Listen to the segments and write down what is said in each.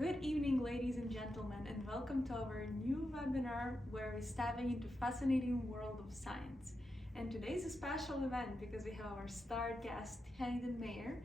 Good evening, ladies and gentlemen, and welcome to our new webinar where we're diving into fascinating world of science. And today's a special event because we have our star guest, Hayden Mayeur,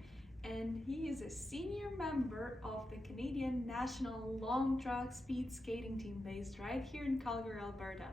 and he is a senior member of the Canadian National Long Track Speed Skating Team based right here in Calgary, Alberta.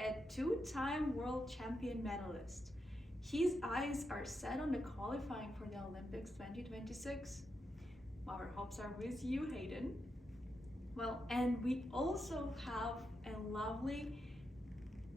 A two-time world champion medalist. His eyes are set on the qualifying for the Olympics 2026. Our hopes are with you, Hayden. Well, and we also have a lovely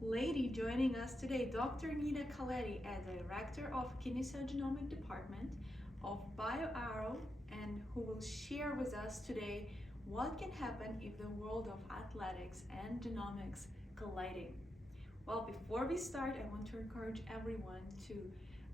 lady joining us today, Dr. Neda Khaledi, a director of Kinesiogenomic department of BioAro, and who will share with us today what can happen if the world of athletics and genomics colliding. Well, before we start, I want to encourage everyone to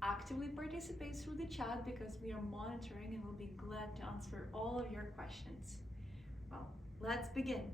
actively participate through the chat because we are monitoring and we'll be glad to answer all of your questions. Well, let's begin.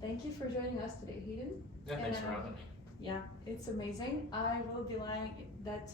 Thank you for joining us today, Hayden. Yeah, thanks for having me. Yeah, it's amazing. I will be lying that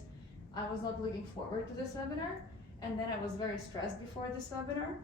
I was not looking forward to this webinar, and then I was very stressed before this webinar.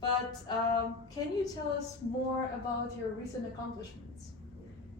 But can you tell us more about your recent accomplishments?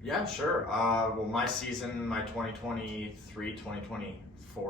Yeah, sure. Well, my season, my 2023-2024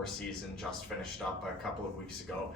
season just finished up a couple of weeks ago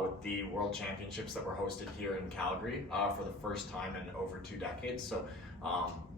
with the World Championships that were hosted here in Calgary for the first time in over 2 decades. So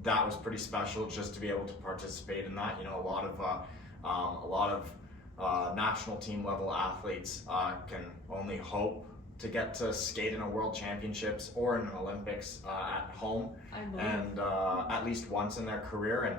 that was pretty special just to be able to participate in that. You know, a lot of national team level athletes can only hope to get to skate in a World Championships or in an Olympics at home, and at least once in their career. And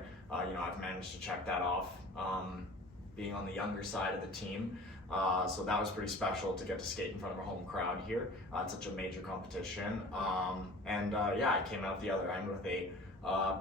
you know, I've managed to check that off, being on the younger side of the team. So that was pretty special to get to skate in front of a home crowd here. It's such a major competition. Yeah, I came out the other end with a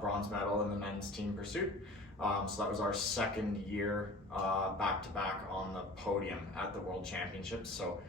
bronze medal in the men's team pursuit. So that was our second year back-to-back on the podium at the World Championships. So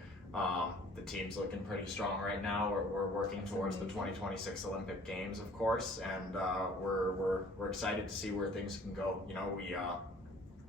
the team's looking pretty strong right now. We're working towards the 2026 Olympic Games, of course, and we're excited to see where things can go. You know,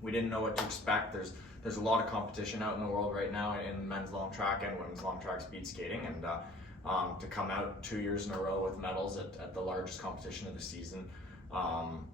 we didn't know what to expect. There's a lot of competition out in the world right now in men's long track and women's long track speed skating, and to come out 2 years in a row with medals at the largest competition of the season,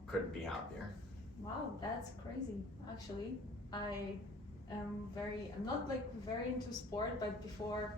couldn't be happier. Wow, that's crazy. Actually, I'm not like very into sport, but before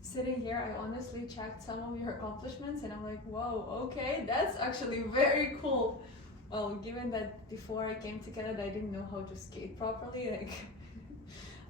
sitting here, I honestly checked some of your accomplishments and I'm like, whoa, okay, that's actually very cool. Well, given that before I came to Canada, I didn't know how to skate properly, like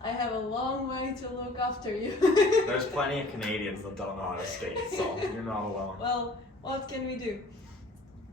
I have a long way to look after you. There's plenty of Canadians that don't know how to skate, so you're not alone. Well, what can we do?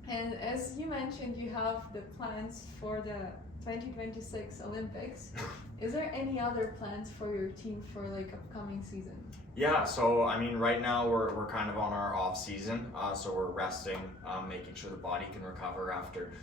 And as you mentioned, you have the plans for the 2026 Olympics. Is there any other plans for your team for like upcoming season? Yeah, so I mean, right now we're kind of on our off season, so we're resting, making sure the body can recover after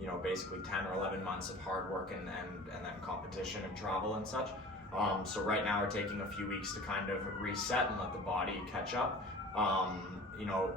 you know, basically 10 or 11 months of hard work and then competition and travel and such. So right now we're taking a few weeks to kind of reset and let the body catch up. You know,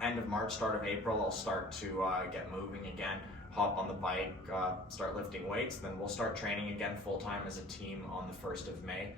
end of March, start of April, I'll start to get moving again, hop on the bike, start lifting weights, then we'll start training again full-time as a team on the 1st of May.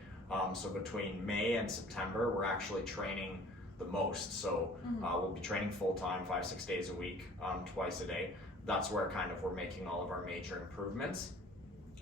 So between May and September, we're actually training the most. So we'll be training full-time, 5-6 days a week, twice a day. That's where kind of we're making all of our major improvements,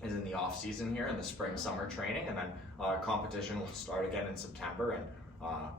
is in the off-season here, in the spring-summer training, and then competition will start again in September. And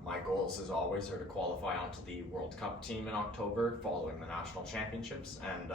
my goals, as always, are to qualify onto the World Cup team in October following the national championships. And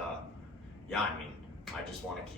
yeah, I mean, I just want to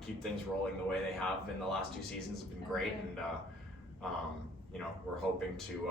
keep things rolling the way they have in the last 2 seasons. Have been great, and you know, we're hoping to,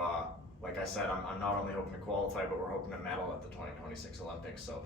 like I said, I'm not only hoping to qualify, but we're hoping to medal at the 2026 Olympics. So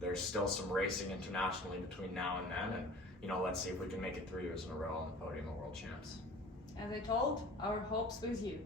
there's still some racing internationally between now and then, and you know, let's see if we can make it 3 years in a row on the podium of World Champs. As I told, our hopes with you.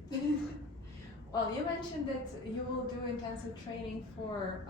Well, you mentioned that you will do intensive training for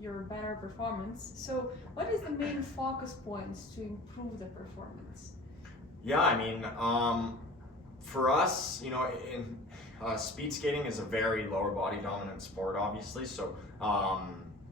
your better performance. So what is the main focus points to improve the performance? Yeah, I mean, for us, you know, in speed skating is a very lower body dominant sport, obviously. So,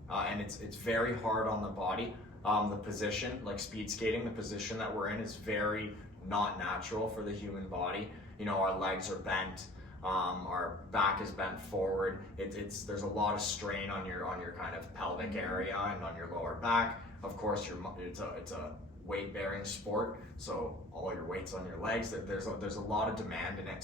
and it's very hard on the body. The position, like speed skating, the position that we're in is very not natural for the human body. You know, our legs are bent, our back back is bent forward. There's a lot of strain on your kind of pelvic area and on your lower back. Of course, it's a weight-bearing sport, so all your weight's on your legs. There's a lot of demand in it.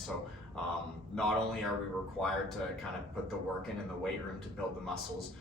So not only are we required to kind of put the work in the weight room to build the muscles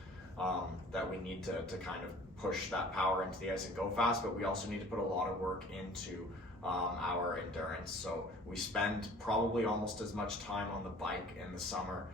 that we need to kind of push that power into the ice and go fast, but we also need to put a lot of work into our endurance. So we spend probably almost as much time on the bike in the summer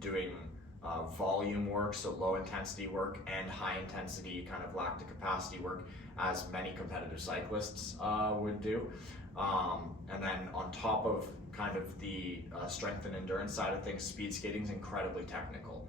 doing volume work, so low intensity work, and high intensity kind of lactic capacity work, as many competitive cyclists would do. And then on top of kind of the strength and endurance side of things, speed skating is incredibly technical.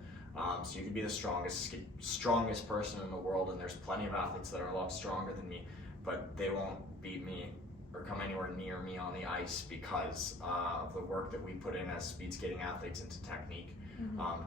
So you could be the strongest person in the world, and there's plenty of athletes that are a lot stronger than me, but they won't beat me or come anywhere near me on the ice because of the work that we put in as speed skating athletes into technique.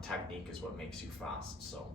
Technique is what makes you fast. So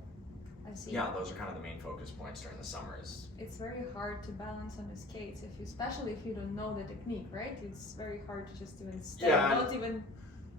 I see. Yeah, those are kind of the main focus points during the summers. It's very hard to balance on the skates, especially if you don't know the technique, right? It's very hard to just even don't even,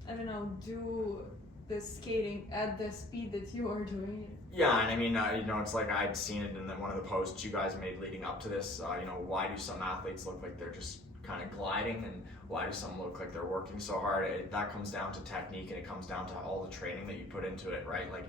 I don't know, do the skating at the speed that you are doing it. Yeah, and I mean, it's like I'd seen it in one of the posts you guys made leading up to this. Why do some athletes look like they're just kind of gliding, and why do some look like they're working so hard? That comes down to technique, and it comes down to all the training that you put into it, right? Like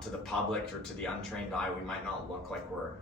to the public or to the untrained eye, we might not look like we're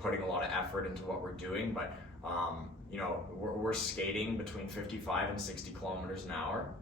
putting a lot of effort into what we're doing, but we're skating between 55 and 60 kilometers an hour,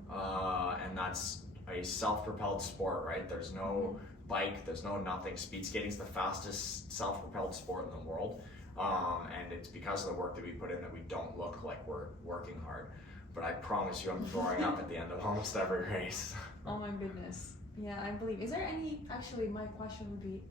and that's a self-propelled sport, right? There's no bike, there's no nothing. Speed skating is the fastest self-propelled sport in the world, and it's because of the work that we put in that we don't look like we're working hard. But I promise you, I'm throwing up at the end of almost every race. Oh my goodness. Yeah, I believe. Is there actually my question would be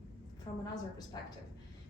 from another perspective,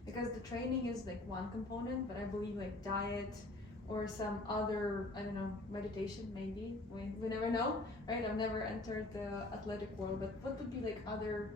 because the training is like one component, but I believe like diet or some other, I don't know, meditation maybe, we never know, right? I've never entered the athletic world, but what would be like other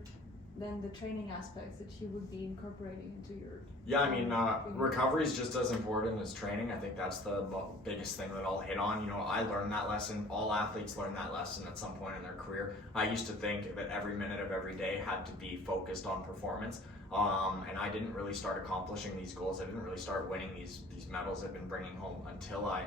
than the training aspects that you would be incorporating into your... Yeah, I mean, recovery is just as important as training. I think that's the biggest thing that I'll hit on. I learned that lesson. All athletes learn that lesson at some point in their career. I used to think that every minute of every day had to be focused on performance. And I didn't really start accomplishing these goals. I didn't really start winning these medals I've been bringing home until I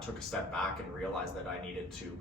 took a step back and realized that I needed to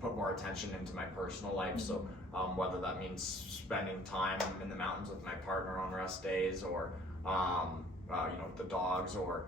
put more attention into my personal life. So whether that means spending time in the mountains with my partner on rest days, or with the dogs, or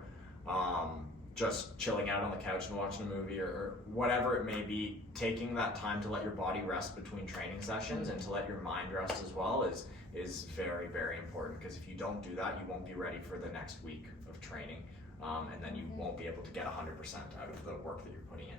just chilling out on the couch and watching a movie, or whatever it may be, taking that time to let your body rest between training sessions and to let your mind rest as well is very, very important, because if you don't do that, you won't be ready for the next week of training, and then you won't be able to get 100% out of the work that you're putting in.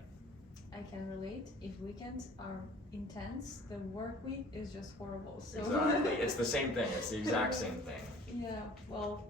I can relate. If weekends are intense, the work week is just horrible. So exactly. It's the same thing. It's the exact same thing. Yeah, well,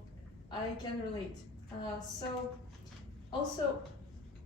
I can relate. So also,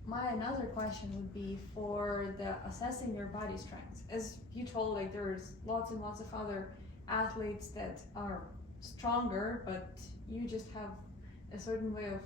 my another question would be for the assessing your body strength. As you told, like there's lots and lots of other athletes that are stronger, but you just have a certain way of,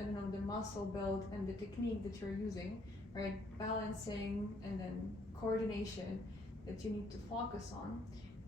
I don't know, the muscle build and the technique that you're using, right? Balancing and then coordination that you need to focus on,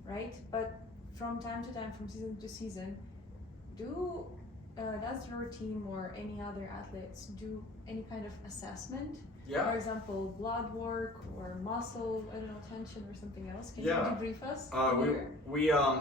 right? But from time to time, from season to season, does your team or any other athletes do any kind of assessment? Yeah. For example, blood work or muscle, I don't know, tension or something else. Can you debrief us?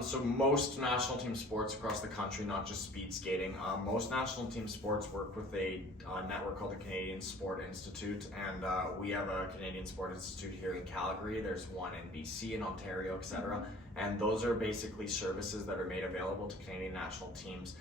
So most national team sports across the country, not just speed skating, most national team sports work with a network called the Canadian Sport Institute, and we have a Canadian Sport Institute here in Calgary. There's one in BC, in Ontario, etc. And those are basically services that are made available to Canadian national teams,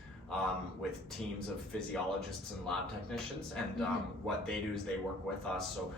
with teams of physiologists and lab technicians, and what they do is they work with us. So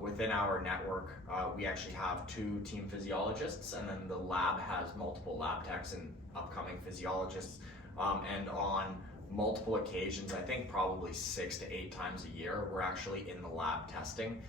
within our network, we actually have 2 team physiologists, and then the lab has multiple lab techs and upcoming physiologists, and on multiple occasions, I think probably 6 to 8 times a year, we're actually in the lab testing.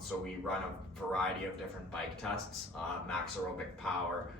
So we run a variety of different bike tests, max aerobic power,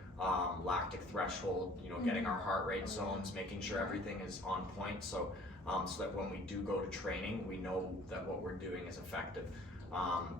lactic threshold, getting our heart rate zones, making sure everything is on point, so that when we do go to training, we know that what we're doing is effective.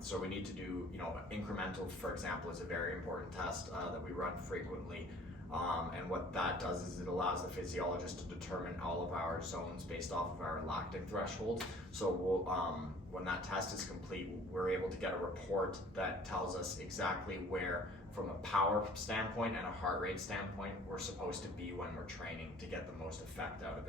So we need to do, incremental, for example, is a very important test that we run frequently. And what that does is it allows the physiologist to determine all of our zones based off of our lactic thresholds. So when that test is complete, we're able to get a report that tells us exactly where, from a power standpoint and a heart rate standpoint, we're supposed to be when we're training to get the most effect out of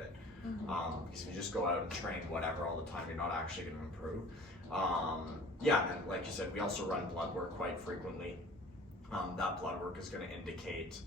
it. Because if you just go out and train whatever all the time, you're not actually going to improve. And like you said, we also run blood work quite frequently. That blood work is going to indicate,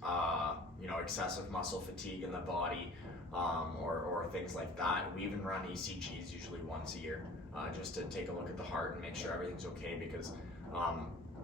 excessive muscle fatigue in the body, or things like that. We even run ECGs usually once a year, just to take a look at the heart and make sure everything's okay, because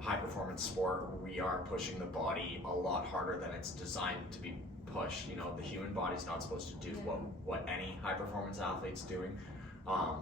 high performance sport, we are pushing the body a lot harder than it's designed to be pushed. The human body's not supposed to do what any high performance athlete's doing.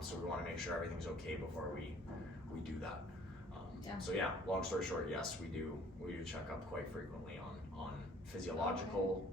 So we want to make sure everything's okay before we do that. So long story short, yes, we do check up quite frequently on physiological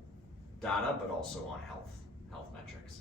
data, but also on health metrics.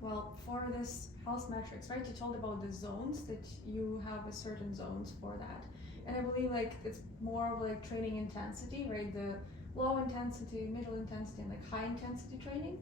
Well, for this health metrics, right, you told about the zones, that you have a certain zones for that. And I believe it's more of training intensity, right? The low intensity, middle intensity, and high intensity training,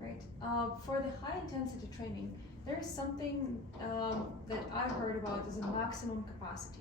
right? For the high intensity training, there's something that I heard about as a maximum capacity.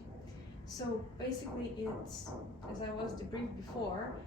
So basically it's, as I was debriefed before,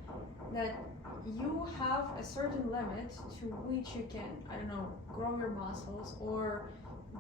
that you have a certain limit to which you can, grow your muscles or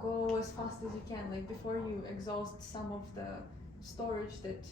go as fast as you can, before you exhaust some of the storage that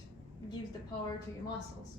gives the power to your muscles,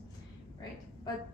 right? But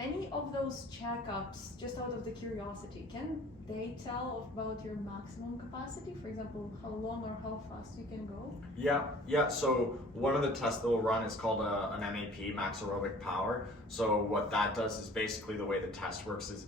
any of those checkups, just out of the curiosity, can they tell about your maximum capacity? For example, how long or how fast you can go? Yeah. So one of the tests that we'll run is called an MAP, max aerobic power. So what that does is basically the way the test works is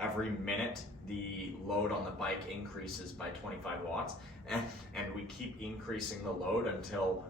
every minute the load on the bike increases by 25 watts, and we keep increasing the load until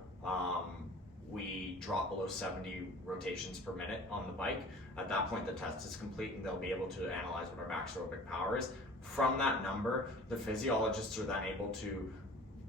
we drop below 70 rotations per minute on the bike. At that point, the test is complete and they'll be able to analyze what our max aerobic power is. From that number, the physiologists are then able to,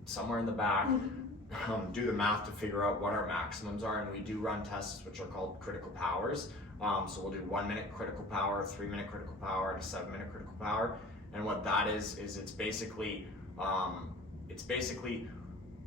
somewhere in the back, do the math to figure out what our maximums are. And we do run tests which are called critical powers. So we'll do 1 minute critical power, 3 minute critical power, and a 7 minute critical power. And what that is it's basically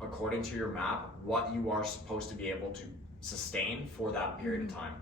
according to your map, what you are supposed to be able to sustain for that period of time.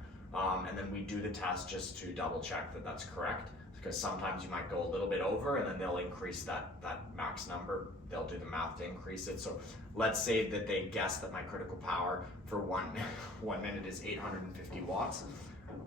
And then we do the test just to double check that that's correct, because sometimes you might go a little bit over and then they'll increase that max number. They'll do the math to increase it. So let's say that they guess that my critical power for 1 minute is 850 watts.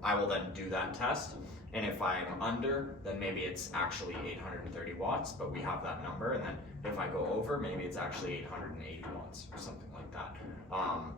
I will then do that test. And if I'm under, then maybe it's actually 830 watts, but we have that number. And then if I go over, maybe it's actually 880 watts or something like that.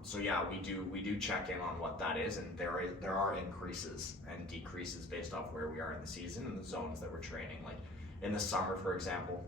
So we do check in on what that is, and there are increases and decreases based off where we are in the season and the zones that we're training. Like in the summer, for example,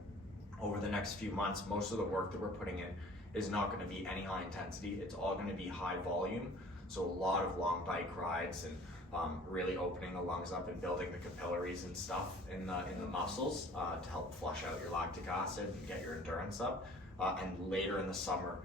over the next few months, most of the work that we're putting in is not going to be any high intensity. It's all going to be high volume. So a lot of long bike rides and really opening the lungs up and building the capillaries and stuff in the muscles to help flush out your lactic acid and get your endurance up. And later in the summer,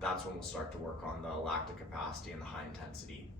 that's when we'll start to work on the lactic capacity and the high intensity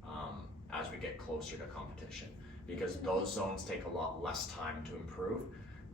as we get closer to competition, because those zones take a lot less time to improve.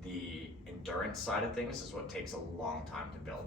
The endurance side of things is what takes a long time to build.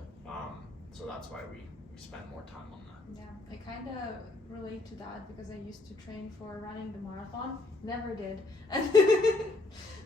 So that's why we spend more time on that. Yeah, I kind of relate to that because I used to train for running the marathon. Never did.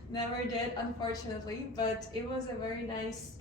Never did, unfortunately, but it was a very nice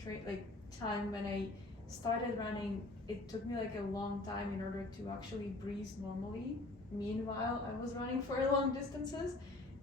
time when I started running. It took me a long time in order to actually breathe normally. Meanwhile, I was running for long distances.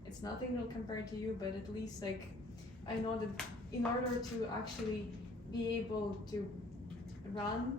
It's nothing real compared to you, but at least I know that in order to actually be able to run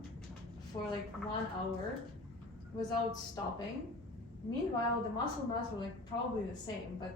for 1 hour without stopping, meanwhile the muscle mass were probably the same, but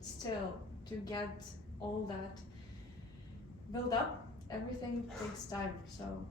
still to get all that build up, everything takes time. So,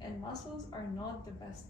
and muscles are not the best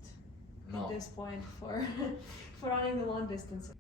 at this point for running the long distances.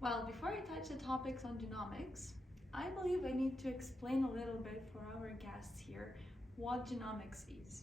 Well, before I touch the topics on genomics, I believe I need to explain a little bit for our guests here what genomics is.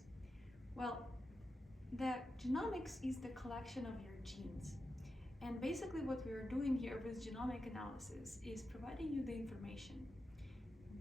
Well, The genomics is the collection of your genes. And basically what we are doing here with genomic analysis is providing you the information.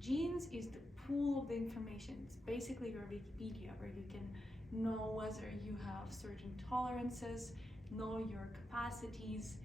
Genes is the pool of the information. It's basically your Wikipedia, where you can know whether you have certain tolerances, know your capacities,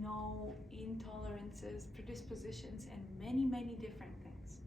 know intolerances, predispositions, and many, many different things,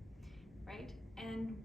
right? And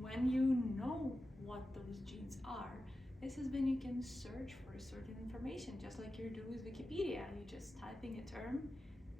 when you know what those genes are, this is when you can search for certain information, just like you do with Wikipedia. You just typing a term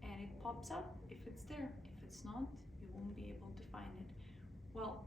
and it pops up if it's there. If it's not, you won't be able to find it. Well,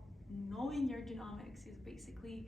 knowing your genomics is basically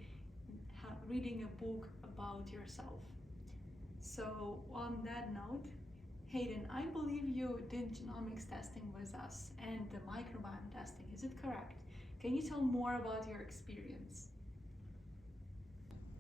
reading a book about yourself. So on that note, Hayden, I believe you did genomics testing with us and the microbiome testing. Is it correct? Can you tell more about your experience?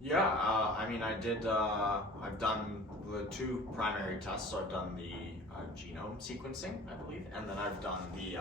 Yeah, I mean, I did, I've done the two primary tests. So I've done the genome sequencing, I believe, and then I've done the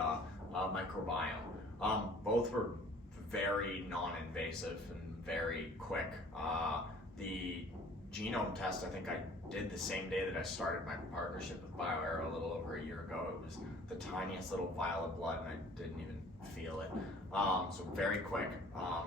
microbiome. Both were very non-invasive and very quick. The genome test, I think I did the same day that I started my partnership with BioAro a little over a year ago. It was the tiniest little vial of blood and I didn't even feel it. So very quick,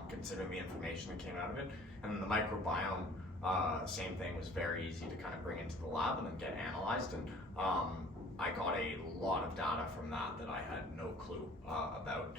considering the information that came out of it. And then the microbiome, same thing, was very easy to kind of bring into the lab and then get analyzed. And I got a lot of data from that I had no clue about.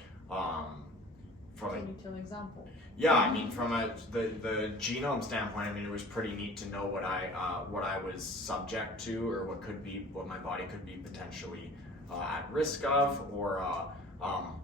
Can you tell an example? Yeah, I mean, from the genome standpoint, I mean, it was pretty neat to know what I was subject to, or what my body could be potentially at risk of, or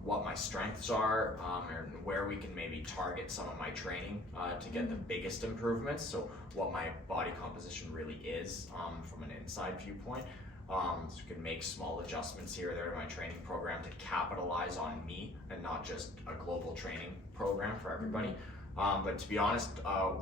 what my strengths are, and where we can maybe target some of my training to get the biggest improvements. So what my body composition really is from an inside viewpoint. So we can make small adjustments here or there to my training program to capitalize on me and not just a global training program for everybody. But to be honest,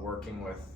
working with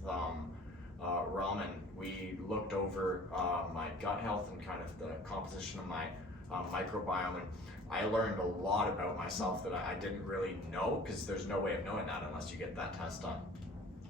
Raman, we looked over my gut health and kind of the composition of my microbiome, and I learned a lot about myself that I didn't really know, because there's no way of knowing that unless you get that test done.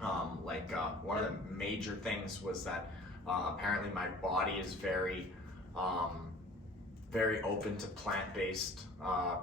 One of the major things was that apparently my body is very open to plant-based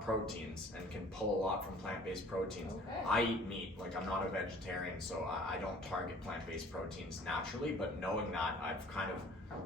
proteins and can pull a lot from plant-based proteins. Okay. I eat meat, like I'm not a vegetarian, so I don't target plant-based proteins naturally, but knowing that, I've kind of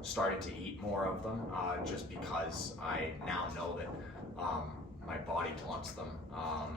started to eat more of them just because I now know that my body wants them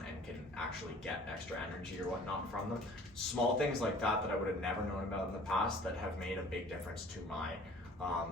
and can actually get extra energy or whatnot from them. Small things like that I would have never known about in the past that have made a big difference to my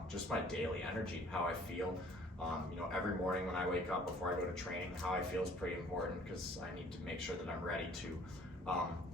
just my daily energy, how I feel. Every morning when I wake up before I go to training, how I feel is pretty important, because I need to make sure that I'm ready to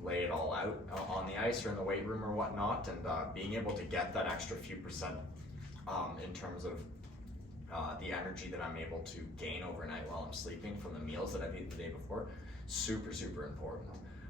lay it all out on the ice or in the weight room or whatnot, and being able to get that extra few percent in terms of the energy that I'm able to gain overnight while I'm sleeping from the meals that I've eaten the day before, super, super important.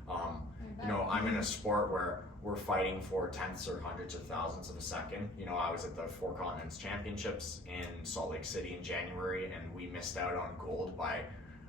I'm in a sport where we're fighting for tenths or hundreds of thousands of a second. I was at the Four Continents Championships in Salt Lake City in January, and we missed out on gold by,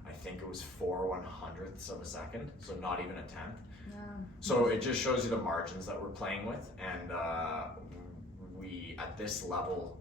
I think it was 4/100ths of a second, so not even a tenth. Yeah. So it just shows you the margins that we're playing with, and we, at this level,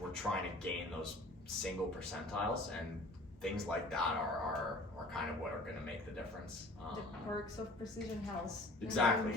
we're trying to gain those single percentiles, and things like that are kind of what are going to make the difference. The perks of precision health. Exactly,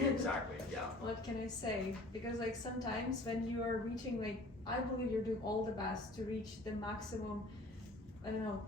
yeah. What can I say? Because sometimes when you are reaching, I believe you're doing all the best to reach the maximum,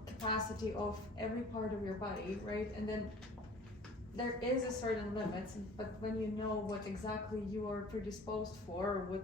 capacity of every part of your body, right? And then there is a certain limit, but when you know what exactly you are predisposed for, what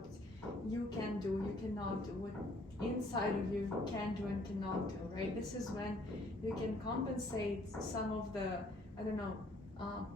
you can do, you cannot do, what inside of you can do and cannot do, right? This is when you can compensate some of the,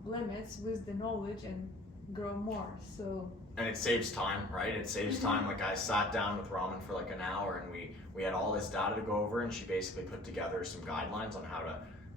limits with the knowledge and grow more. So. And it saves time, right? It saves time. Like, I sat down with Raman for like an hour, and we had all this data to go over, and she basically put together some guidelines on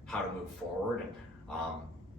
how to move forward, and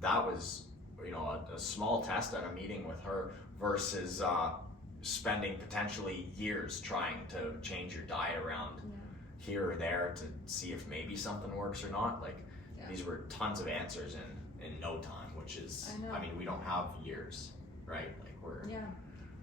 that was a small test at a meeting with her versus spending potentially years trying to change your diet around here or there to see if maybe something works or not. These were tons of answers in no time, which is, we don't have years, right?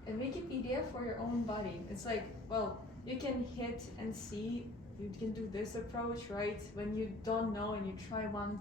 and Wikipedia for your own body. It's like, well, you can hit and see, you can do this approach, right? When you don't know and you try one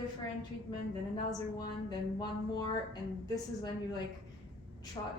different treatment, then another one, then one more, and this is when you like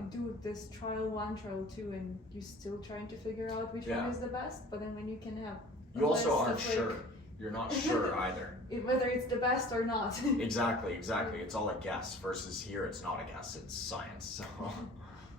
do this trial 1, trial 2, and you're still trying to figure out which one is the best. But then when you can have you also aren't sure. You're not sure either. Whether it's the best or not. Exactly. It's all a guess versus here it's not a guess, it's science. So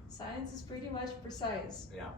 Science is pretty much precise. yeah.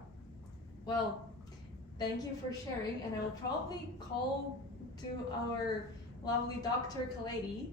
Well, thank you for sharing, and I will probably call to our lovely Dr. Khaledi,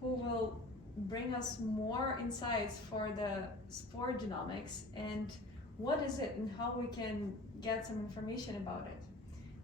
who will bring us more insights for the sport genomics and what is it and how we can get some information about it.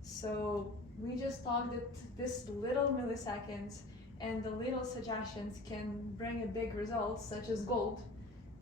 So we just talked that this little milliseconds and the little suggestions can bring a big result, such as gold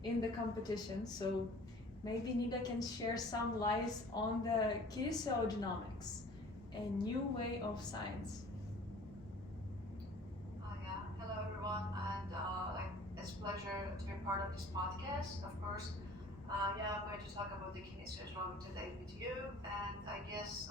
in the competition. So maybe Neda can share some light on the Kinesiogenomics, a new way of science. Yeah, hello everyone, and it's a pleasure to be part of this podcast. Of course, I'm going to talk about the Kinesiogenomics today with you, and I guess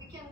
we can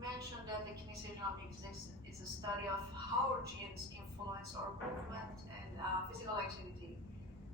mention that the Kinesiogenomics is a study of how our genes influence our movement and physical activity,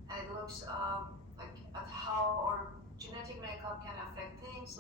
and it looks at how our genetic makeup can affect things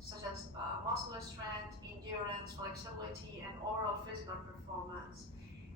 such as muscular strength, endurance, flexibility, and overall physical performance.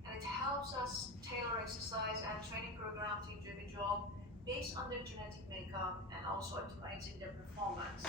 And it helps us tailor exercise and training program to individual based on their genetic makeup and also optimizing their performance.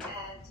And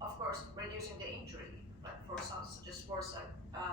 of course, reducing the injury, like for some such as sports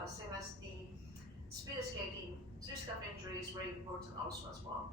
same as the speed skating, risk of injury is very important also as well.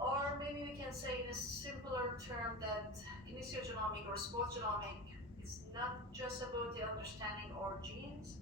Or maybe we can say in a simpler term that kinesiogenomic or sports genomic is not just about the understanding our genes,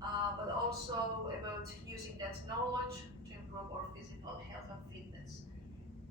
but also about using that knowledge to improve our physical health and fitness.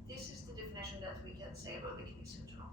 This is the definition that we can say about the kinesiogenomic.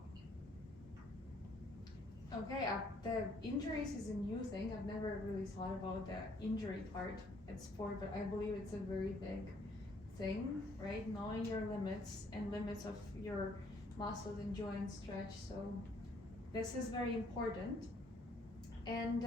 Okay, the injuries is a new thing. I've never really thought about the injury part at sport, but I believe it's a very big thing, right? Knowing your limits and limits of your muscles and joint stretch. So this is very important. And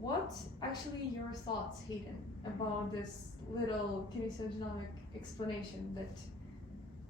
what actually your thoughts, Hayden, about this little kinesiogenomic explanation that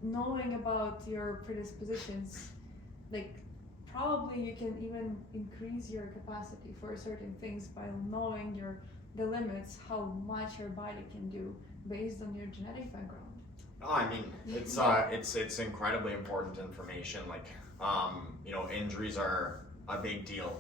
knowing about your predispositions, like probably you can even increase your capacity for certain things by knowing the limits, how much your body can do based on your genetic background. No, I mean it's incredibly important information. Injuries are a big deal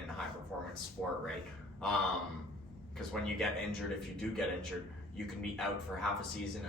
in high performance sport, right? Because when you get injured, if you do get injured, you can be out for half a season.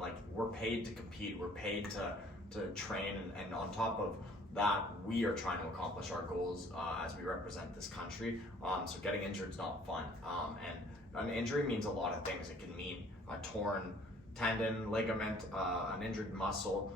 Like we're paid to compete, we're paid to train, and on top of that, we are trying to accomplish our goals as we represent this country. So getting injured is not fun. And an injury means a lot of things. It can mean a torn tendon, ligament, an injured muscle.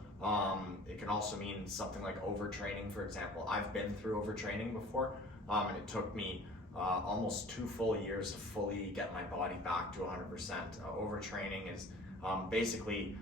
It can also mean something like overtraining, for example. I've been through overtraining before, and it took me almost 2 full years to fully get my body back to 100%. Overtraining is basically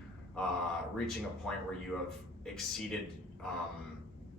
reaching a point where you have exceeded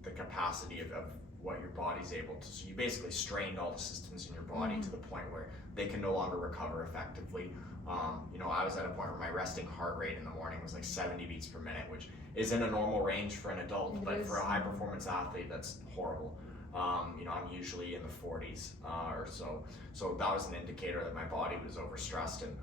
the capacity of what your body's able to. So you basically strained all the systems in your body to the point where they can no longer recover effectively. I was at a point where my resting heart rate in the morning was like 70 beats per minute, which is in a normal range for an adult, but for a high performance athlete, that's horrible. I'm usually in the 40s or so. So that was an indicator that my body was overstressed. And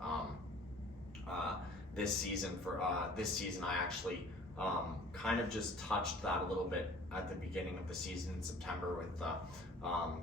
this season I actually kind of just touched that a little bit at the beginning of the season in September with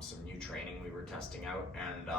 some new training we were testing out, and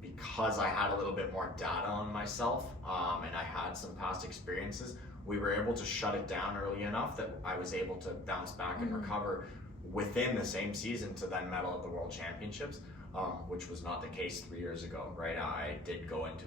because I had a little bit more data on myself and I had some past experiences, we were able to shut it down early enough that I was able to bounce back and recover within the same season to then medal at the World Championships, which was not the case 3 years ago, right? I did go into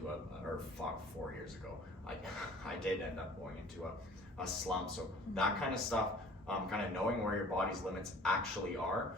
4 years ago. I did end up going into a slump. So that kind of stuff, kind of knowing where your body's limits actually are,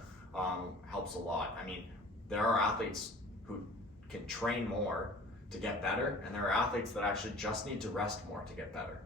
helps a lot. I mean, there are athletes who can train more to get better, and there are athletes that actually just need to rest more to get better.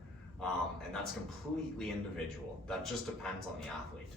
And that's completely individual. That just depends on the athlete.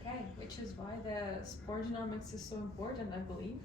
Okay, which is why the sport genomics is so important, I believe.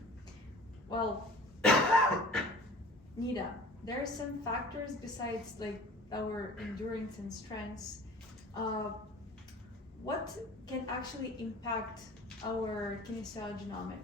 Well, Neda, there are some factors besides like our endurance and strengths. What can actually impact our kinesiogenomics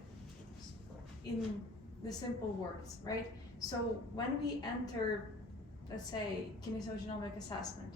in the simple words, right? So when we enter, let's say, kinesiogenomic assessment,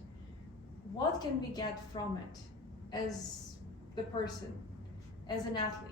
what can we get from it as the person, as an athlete?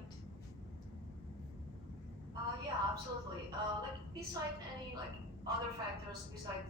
Yeah, absolutely. Like beside any like other factors, beside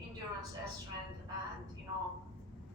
endurance, strength, and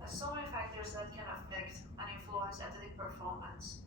so many factors that can affect and influence athletic performance.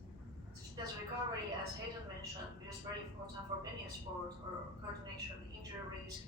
Such as recovery, as Hayden mentioned, which is very important for many sports, or coordination, injury risk,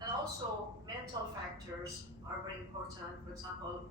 and also mental factors are very important. For example,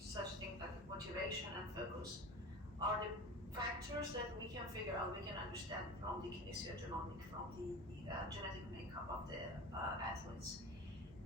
such things like motivation and focus are the factors that we can figure out, we can understand from the kinesiogenomic, from the genetic makeup of the athletes.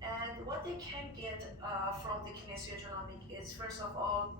And what they can get from the kinesiogenomic is, first of all,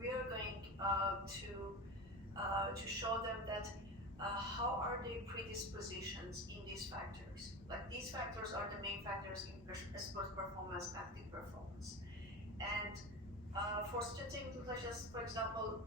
we are going to show them that how are their predispositions in these factors. Like these factors are the main factors in sports performance, athletic performance. And for such things such as, for example,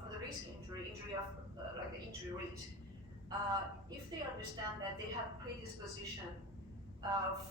for the risk injury of like the injury risk, if they understand that they have predisposition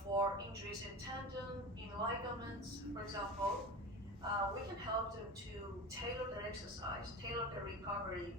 for injuries in tendon, in ligaments, for example, we can help them to tailor their exercise, tailor their recovery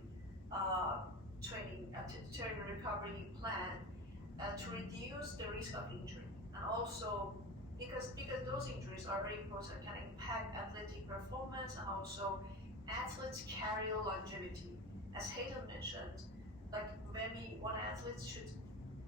training, tailor the recovery plan to reduce the risk of injury. And also, because those injuries are very important, can impact athletic performance and also athletes' career longevity. As Hayden mentioned, like maybe one athlete should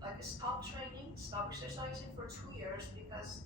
like stop training, stop exercising for 2 years because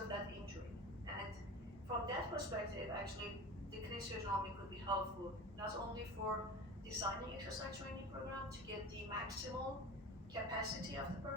of that injury. And from that perspective, actually, the kinesiogenomic could be helpful not only for designing exercise training program to get the maximal capacity of the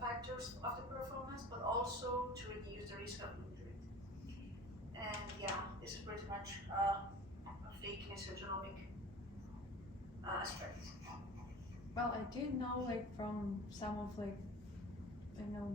factors of the performance, but also to reduce the risk of injury. And yeah, this is pretty much of the kinesiogenomic aspect. Well, I did know like from some of like,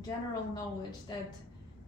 general knowledge that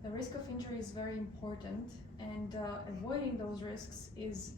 the risk of injury is very important, and avoiding those risks is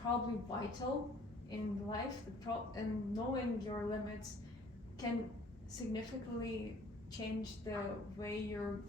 probably vital in life. And knowing your limits can significantly change the way you're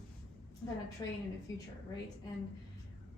gonna train in the future, right? And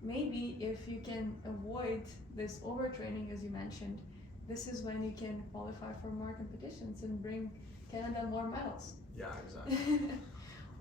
maybe if you can avoid this overtraining, as you mentioned, this is when you can qualify for more competitions and bring Canada more medals. Yeah, exactly.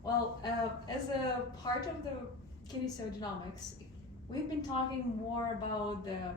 Well, as a part of the kinesiogenomics, we've been talking more about the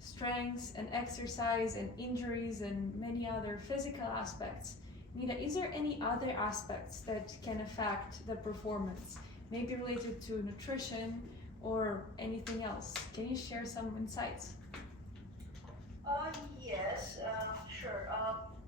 strengths and exercise and injuries and many other physical aspects. Neda, is there any other aspects that can affect the performance, maybe related to nutrition or anything else? Can you share some insights? Yes, sure.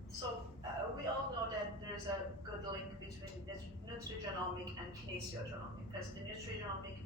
So we all know that there's a good link between nutrigenomic and kinesiogenomic, because the nutrigenomic,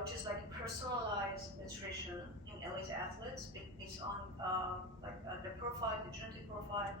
which is like personalized nutrition in elite athletes based on the profile, the genetic profile,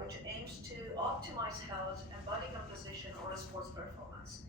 which aims to optimize health and body composition or sports performance.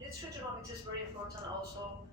Nutrigenomics is very important also,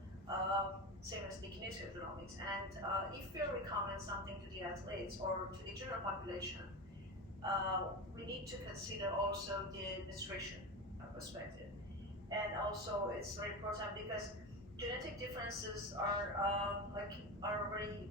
same as the kinesiogenomics. And if we recommend something to the athletes or to the general population, we need to consider also the nutrition perspective. And also it's very important because genetic differences are very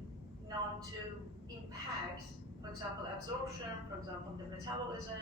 known to impact, for example, absorption, for example, the metabolism,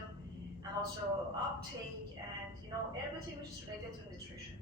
and also uptake, and everything which is related to nutrition.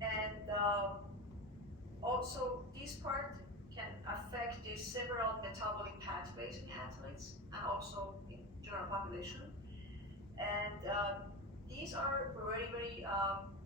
And also this part can affect the several metabolic pathways in athletes and also in general population. And these are very, very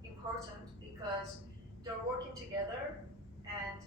important because they're working together and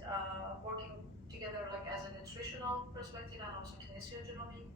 working together like as a nutritional perspective and also kinesiogenomic.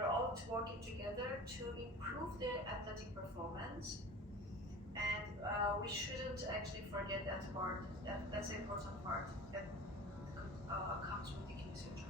they're all working together to improve their athletic performance. And we shouldn't actually forget that part. That's an important part that comes with the kinesiology.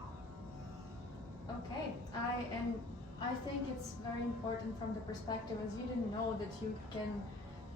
Okay, I think it's very important from the perspective, as you didn't know that you can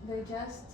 digest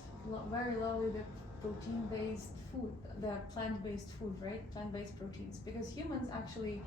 very lowly the protein-based food, the plant-based food, right? Plant-based proteins, because humans actually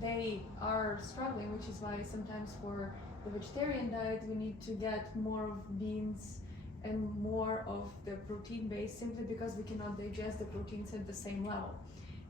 they are struggling, which is why sometimes for the vegetarian diet we need to get more of beans and more of the protein base, simply because we cannot digest the proteins at the same level.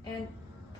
And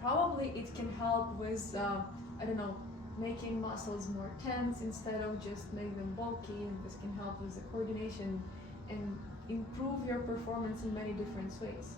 probably it can help with I don't know, making muscles more tense instead of just make them bulky, and this can help with the coordination and improve your performance in many different ways,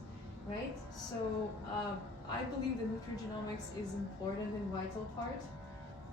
right? So I believe the nutrigenomics is important and vital part,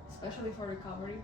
especially for recovery,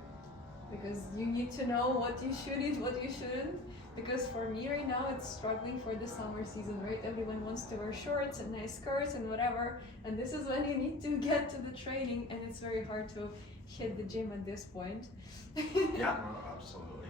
because you need to know what you should eat, what you shouldn't. Because for me right now, it's struggling for the summer season, right? Everyone wants to wear shorts and nice skirts and whatever, and this is when you need to get to the training, and it's very hard to hit the gym at this point. Yeah, no, absolutely.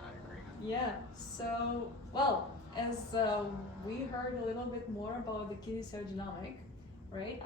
I agree. Yeah, so, well, as we heard a little bit more about the Kinesiogenomic, right?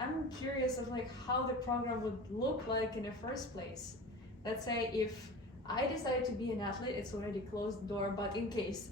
I'm curious of like how the program would look like in the first place. Let's say if I decide to be an athlete, it's already closed door, but in case.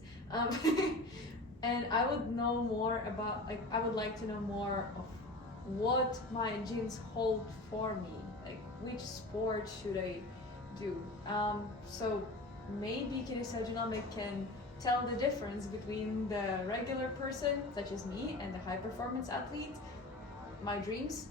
And I would know more about, like, I would like to know more of what my genes hold for me, like which sport should I do. So maybe Kinesiogenomic can tell the difference between the regular person, such as me, and the high performance athlete, my dreams.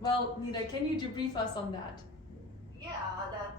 Well, Neda, can you debrief us on that? Yeah,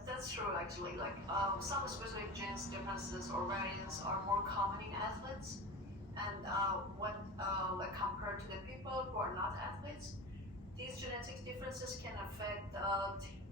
that's true actually. Like some specific genes differences or variants are more common in athletes, and when like compared to the people who are not athletes, these genetic differences can affect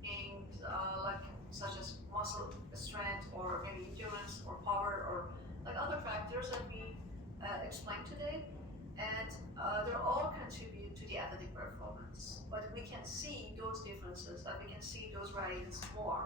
things like such as muscle strength or maybe endurance or power or like other factors that we explained today, and they all contribute to the athletic performance. But we can see those differences, like we can see those variants more,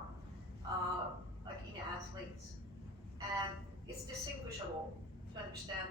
like in athletes, and it's distinguishable to understand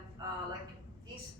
like these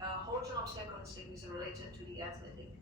whole genome sequencing is related to the athletic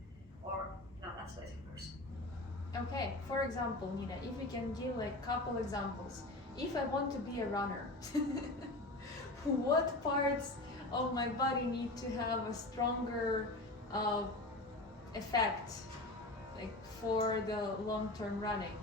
or non-athletic person. Okay, for example, Neda, if we can give like couple examples. If I want to be a runner, what parts of my body need to have a stronger effect, like for the long-term running?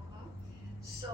Mhm. So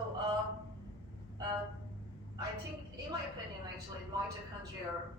I think, in my opinion, actually, mitochondrial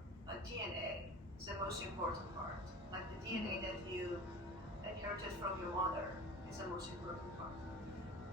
DNA is the most important part. Like the DNA that you inherited from your mother is the most important part.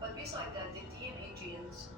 But besides that, the DNA genes,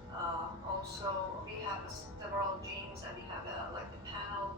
also we have several genes and we have like the panel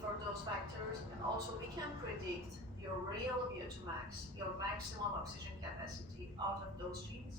for those factors, and also we can predict your real VO2 max, your maximum oxygen capacity out of those genes,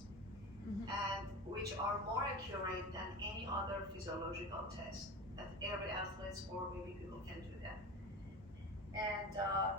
and which are more accurate than any other physiological test that every athlete or maybe people can do that. And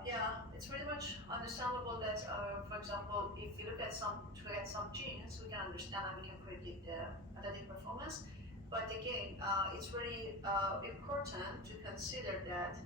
yeah, it's pretty much understandable that, for example, if you look at some genes, we can understand and we can predict the athletic performance. But again, it's really important to consider that,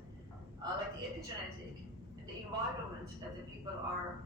like the epigenetic, the environment that the people are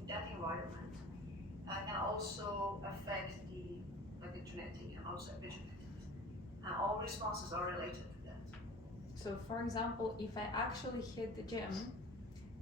in that environment can also affect the genetic and also epigenetic. And all responses are related to that. So, for example, if I actually hit the gym,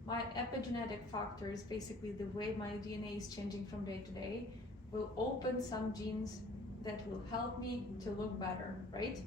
my epigenetic factors, basically the way my DNA is changing from day to day, will open some genes that will help me to look better, right?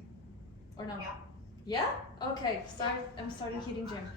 Or no? Yeah. Yeah? Okay, I'm starting hitting gym.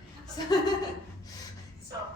So,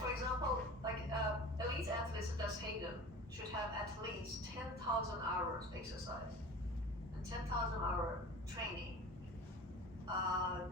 for example, like elite athletes such as Hayden should have at least 10,000 hours exercise and 10,000 hour training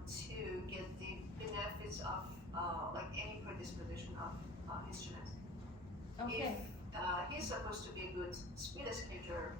to get the benefits of like any predisposition of his genetic. Okay. If he's supposed to be a good speed skater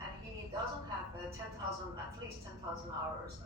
and he doesn't have at least 10,000 hours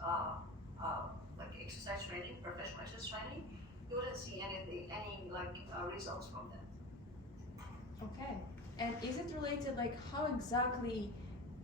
like exercise training, professional exercise training, you wouldn't see any results from that. Okay. And is it related, like, how exactly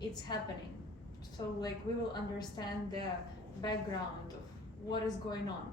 it's happening? So, like, we will understand the background of what is going on.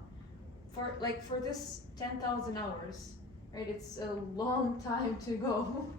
For this 10,000 hours, right? It's a long time to go,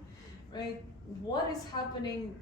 right? What is happening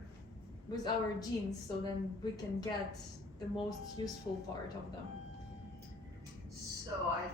with our genes so then we can get the most useful part of them? So I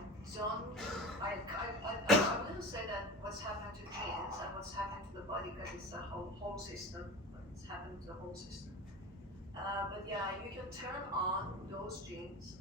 wouldn't say that what's happened to genes and what's happened to the body, because it's a whole system. It's happened to the whole system. But yeah, you can turn on those genes,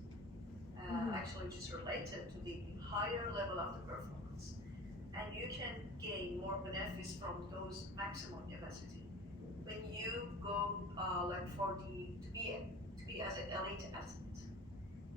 actually which is related to the higher level of the performance, and you can gain more benefits from those maximum capacity. When you go to be as an elite athlete,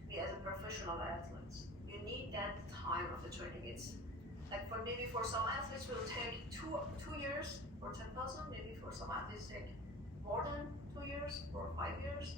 to be as a professional athlete, you need that time of the training. It's like for some athletes it will take two years or 10,000. Maybe for some athletes take more than 2 years or 5 years,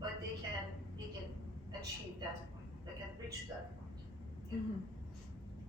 but they can achieve that point. They can reach that point. Mm-hmm.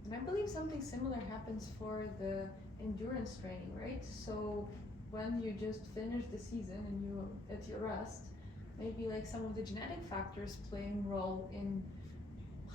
And I believe something similar happens for the endurance training, right? So when you just finish the season and you at your rest, maybe like some of the genetic factors playing role in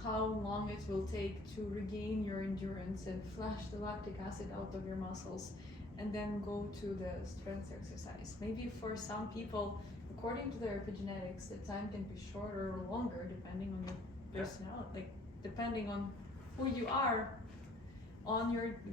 how long it will take to regain your endurance and flush the lactic acid out of your muscles and then go to the strength exercise. Maybe for some people, according to their epigenetics, the time can be shorter or longer depending on your personality, like depending on who you are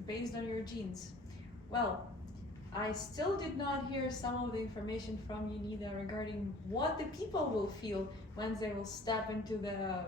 based on your genes. Well, I still did not hear some of the information from you, Neda, regarding what the people will feel when they will step into the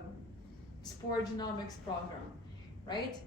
Sports Genomics program, right?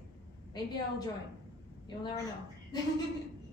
Maybe I'll join. You'll never know.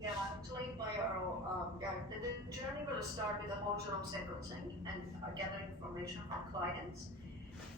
Yeah, actually, BioAro, the journey will start with the whole genome sequencing and gathering information from clients.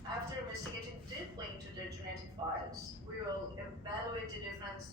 After investigating deeply into their genetic files, we will evaluate the different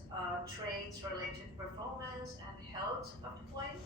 traits related to performance and health of the plane,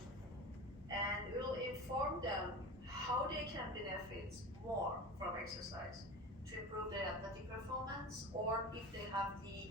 and we will inform them how they can benefit more from exercise to improve their athletic performance, or if they have the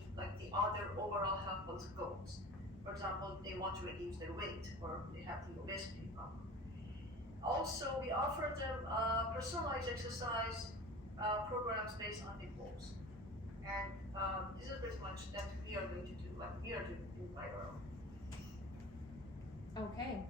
other overall health goals. For example, they want to reduce their weight or they have the obesity problem. Also, we offer them personalized exercise programs based on their goals. And this is pretty much that we are going to do, like we are doing in BioAro. Okay,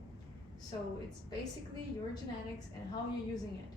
so it's basically your genetics and how you're using it.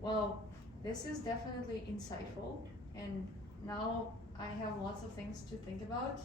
Well, this is definitely insightful, and now I have lots of things to think about,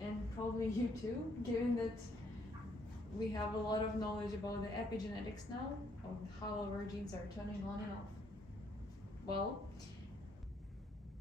and probably you too, given that we have a lot of knowledge about the epigenetics now, of how our genes are turning on and off. Well,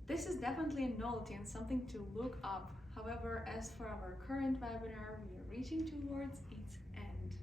this is definitely a novelty and something to look up. However, as for our current webinar, we are reaching towards its end.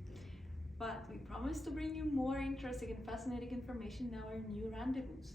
But we promise to bring you more interesting and fascinating information in our new rendezvous.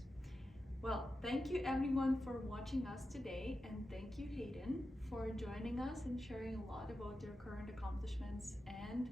Well, thank you everyone for watching us today, and thank you Hayden for joining us and sharing a lot about your current accomplishments and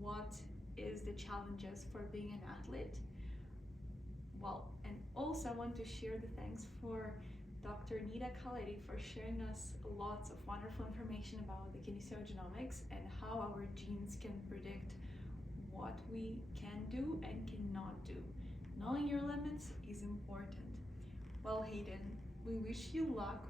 what is the challenges for being an athlete. Well, and also I want to share the thanks for Dr. Neda Khaledi for sharing us lots of wonderful information about the Kinesiogenomics and how our genes can predict what we can do and cannot do. Knowing your limits is important. Well, Hayden, we wish you luck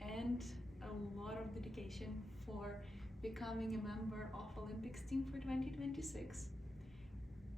and a lot of dedication for becoming a member of Olympics team for 2026.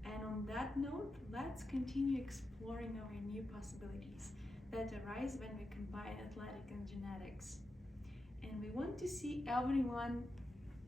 And on that note, let's continue exploring our new possibilities that arise when we combine athletic and genetics. And we want to see everyone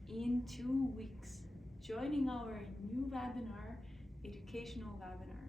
in 2 weeks joining our new webinar, educational webinar,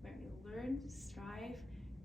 where we learn, strive,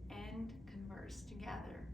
and converse together.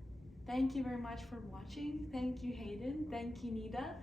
Thank you very much for watching. Thank you, Hayden. Thank you, Neda.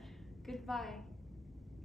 Goodbye.